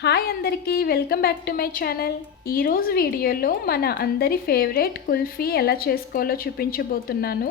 Hi అందరికీ welcome back to my channel. ఈరోజు వీడియోలో మన అందరి ఫేవరెట్ కుల్ఫీ ఎలా చేసుకోవాలో చూపించబోతున్నాను.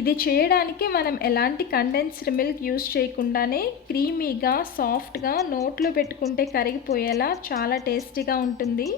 ఇది చేయడానికి మనం ఎలాంటి కండెన్స్డ్ మిల్క్ యూస్ చేయకుండానే క్రీమీగా సాఫ్ట్గా నోట్లో పెట్టుకుంటే కరిగిపోయేలా చాలా టేస్టీగా ఉంటుంది.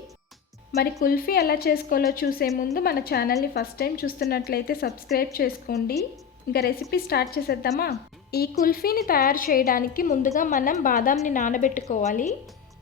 మరి కుల్ఫీ ఎలా చేసుకోవాలో చూసే ముందు మన ఛానల్ని ఫస్ట్ టైం చూస్తున్నట్లయితే సబ్స్క్రైబ్ చేసుకోండి. ఇంకా రెసిపీ స్టార్ట్ చేసేద్దామా? ఈ కుల్ఫీని తయారు చేయడానికి ముందుగా మనం బాదాంని నానబెట్టుకోవాలి.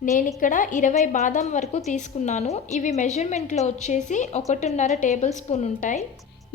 నేను ఇక్కడ 20 బాదం వరకు తీసుకున్నాను. ఇవి మెజర్మెంట్లో వచ్చేసి 1.5 టేబుల్ స్పూన్ ఉంటాయి.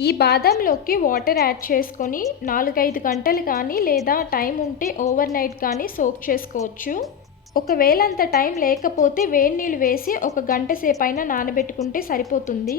ఈ బాదంలోకి వాటర్ యాడ్ చేసుకొని 4-5 గంటలు కానీ లేదా టైం ఉంటే ఓవర్ నైట్ కానీ సోక్ చేసుకోవచ్చు. ఒకవేళ అంత టైం లేకపోతే వేడి నీళ్ళు వేసి 1 గంట సేపు అయినా నానబెట్టుకుంటే సరిపోతుంది.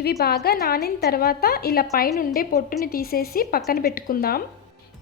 ఇవి బాగా నానిన తర్వాత ఇలా పైనుండే పొట్టుని తీసేసి పక్కన పెట్టుకుందాం.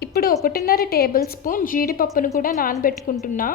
ఇప్పుడు 1.5 టేబుల్ స్పూన్ జీడిపప్పును కూడా నానబెట్టుకుంటున్నా.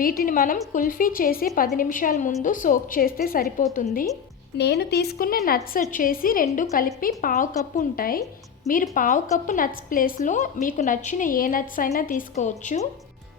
వీటిని మనం కుల్ఫీ చేసి 10 నిమిషాల ముందు సోక్ చేస్తే సరిపోతుంది. నేను తీసుకున్న నట్స్ వచ్చేసి 2 కలిపి 1/2 కప్పు ఉంటాయి. మీరు 1/2 కప్పు నట్స్ ప్లేస్లో మీకు నచ్చిన ఏ నట్స్ అయినా తీసుకోవచ్చు.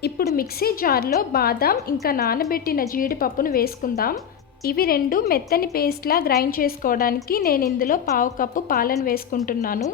ఇప్పుడు మిక్సీ జార్లో బాదాం ఇంకా నానబెట్టిన జీడిపప్పును వేసుకుందాం. ఇవి 2 మెత్తని పేస్ట్లా గ్రైండ్ చేసుకోవడానికి నేను ఇందులో 1/2 కప్పు పాలను వేసుకుంటున్నాను.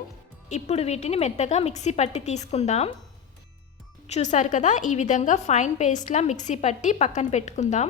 ఇప్పుడు వీటిని మెత్తగా మిక్సీ పట్టి తీసుకుందాం. చూసారు కదా, ఈ విధంగా ఫైన్ పేస్ట్లా మిక్సీ పట్టి పక్కన పెట్టుకుందాం.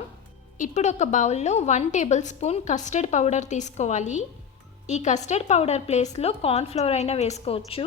ఇప్పుడు ఒక బౌల్లో 1 టేబుల్ స్పూన్ కస్టర్డ్ పౌడర్ తీసుకోవాలి. ఈ కస్టర్డ్ పౌడర్ ప్లేస్లో కార్న్ఫ్లోర్ అయినా వేసుకోవచ్చు.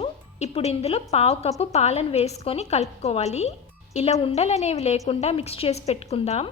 ఇప్పుడు ఇందులో 1/2 కప్పు పాలను వేసుకొని కలుపుకోవాలి. ఇలా ఉండలనేవి లేకుండా మిక్స్ చేసి పెట్టుకుందాం.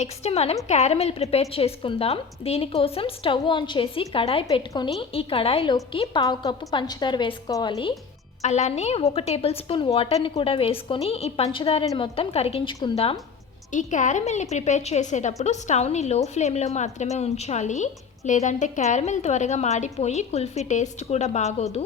నెక్స్ట్ మనం క్యారమెల్ ప్రిపేర్ చేసుకుందాం. దీనికోసం స్టవ్ ఆన్ చేసి కడాయి పెట్టుకొని ఈ కడాయిలోకి 1/2 కప్పు పంచదార వేసుకోవాలి. అలానే 1 టేబుల్ స్పూన్ వాటర్ని కూడా వేసుకొని ఈ పంచదారని మొత్తం కరిగించుకుందాం. ఈ క్యారమెల్ని ప్రిపేర్ చేసేటప్పుడు స్టవ్ని లో ఫ్లేమ్లో మాత్రమే ఉంచాలి, లేదంటే క్యారమెల్ త్వరగా మాడిపోయి కుల్ఫీ టేస్ట్ కూడా బాగోదు.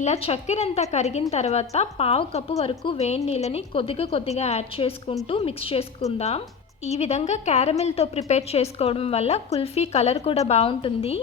ఇలా చక్కెర అంతా కరిగిన తర్వాత 1/2 కప్పు వరకు వేడి నీళ్ళని కొద్దిగా యాడ్ చేసుకుంటూ మిక్స్ చేసుకుందాం. ఈ విధంగా క్యారమెల్తో ప్రిపేర్ చేసుకోవడం వల్ల కుల్ఫీ కలర్ కూడా బాగుంటుంది.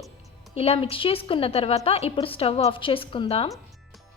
ఇలా మిక్స్ చేసుకున్న తర్వాత ఇప్పుడు స్టవ్ ఆఫ్ చేసుకుందాం.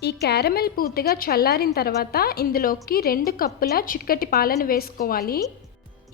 ఈ క్యారమెల్ పూర్తిగా చల్లారిన తర్వాత ఇందులోకి 2 కప్పుల చిక్కటి పాలను వేసుకోవాలి.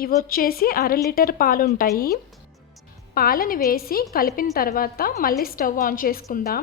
ఇవి వచ్చేసి 1/2 లీటర్ పాలు ఉంటాయి. పాలను వేసి కలిపిన తర్వాత మళ్ళీ స్టవ్ ఆన్ చేసుకుందాం.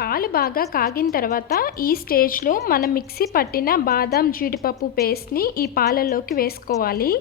పాలు బాగా కాగిన తర్వాత ఈ స్టేజ్లో మనం మిక్సీ పట్టిన బాదాం జీడిపప్పు పేస్ట్ని ఈ పాలలోకి వేసుకోవాలి.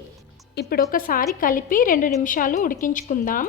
ఇప్పుడు ఒకసారి కలిపి 2 నిమిషాలు ఉడికించుకుందాం.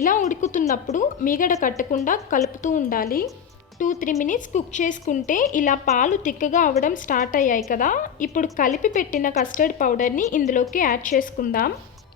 ఇలా ఉడుకుతున్నప్పుడు మీగడ కట్టకుండా కలుపుతూ ఉండాలి. 2-3 మినిట్స్ కుక్ చేసుకుంటే ఇలా పాలు తిక్కగా అవ్వడం స్టార్ట్ అయ్యాయి కదా. ఇప్పుడు కలిపి పెట్టిన కస్టర్డ్ పౌడర్ని ఇందులోకి యాడ్ చేసుకుందాం.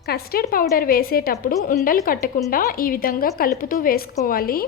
కస్టర్డ్ పౌడర్ వేసేటప్పుడు ఉండలు కట్టకుండా ఈ విధంగా కలుపుతూ వేసుకోవాలి.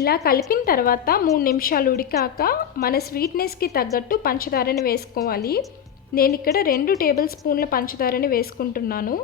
ఇలా కలిపిన తర్వాత 3 నిమిషాలు ఉడికాక మన స్వీట్నెస్కి తగ్గట్టు పంచదారని వేసుకోవాలి. నేను ఇక్కడ 2 టేబుల్ స్పూన్ల పంచదారని వేసుకుంటున్నాను.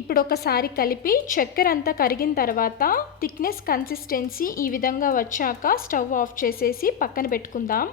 ఇప్పుడు ఒకసారి కలిపి చక్కెర అంతా కరిగిన తర్వాత థిక్నెస్ కన్సిస్టెన్సీ ఈ విధంగా వచ్చాక స్టవ్ ఆఫ్ చేసేసి పక్కన పెట్టుకుందాం.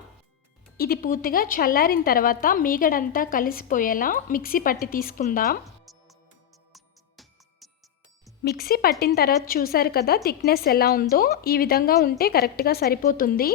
ఇది పూర్తిగా చల్లారిన తర్వాత మీగడంతా కలిసిపోయేలా మిక్సీ పట్టి తీసుకుందాం. మిక్సీ పట్టిన తర్వాత చూసారు కదా థిక్నెస్ ఎలా ఉందో. ఈ విధంగా ఉంటే కరెక్ట్గా సరిపోతుంది.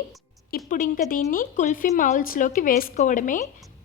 ఇప్పుడు ఇంకా దీన్ని కుల్ఫీ మౌల్స్లోకి వేసుకోవడమే.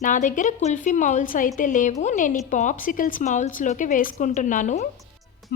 నా దగ్గర కుల్ఫీ మౌల్స్ అయితే లేవు, నేను ఈ పాప్సికల్స్ మౌల్స్లోకి వేసుకుంటున్నాను.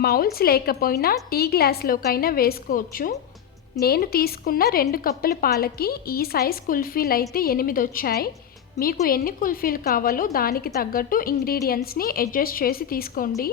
మౌల్స్ లేకపోయినా టీ గ్లాస్లోకైనా వేసుకోవచ్చు. నేను తీసుకున్న 2 కప్పుల పాలకి ఈ సైజ్ కుల్ఫీలు అయితే 8 వచ్చాయి. మీకు ఎన్ని కుల్ఫీలు కావాలో దానికి తగ్గట్టు ఇంగ్రీడియంట్స్ని అడ్జస్ట్ చేసి తీసుకోండి.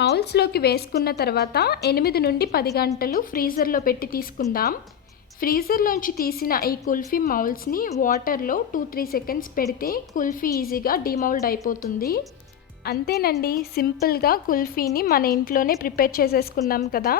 మౌల్స్లోకి వేసుకున్న తర్వాత 8 నుండి 10 గంటలు ఫ్రీజర్లో పెట్టి తీసుకుందాం. ఫ్రీజర్లోంచి తీసిన ఈ కుల్ఫీ మౌల్స్ని వాటర్లో 2-3 సెకండ్స్ పెడితే కుల్ఫీ ఈజీగా డిమౌల్డ్ అయిపోతుంది. అంతేనండి, సింపుల్గా కుల్ఫీని మన ఇంట్లోనే ప్రిపేర్ చేసేసుకున్నాం కదా.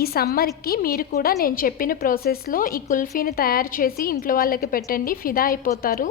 ఈ సమ్మర్కి మీరు కూడా నేను చెప్పిన ప్రాసెస్లో ఈ కుల్ఫీని తయారు చేసి ఇంట్లో వాళ్ళకి పెట్టండి, ఫిదా అయిపోతారు.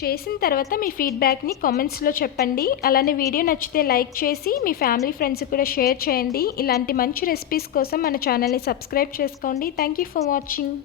చేసిన తర్వాత మీ ఫీడ్బ్యాక్ని కామెంట్స్లో చెప్పండి. అలానే వీడియో నచ్చితే లైక్ చేసి మీ ఫ్యామిలీ ఫ్రెండ్స్ కూడా షేర్ చేయండి. ఇలాంటి మంచి రెసిపీస్ కోసం మన ఛానల్ని సబ్స్క్రైబ్ చేసుకోండి. Thank you for watching.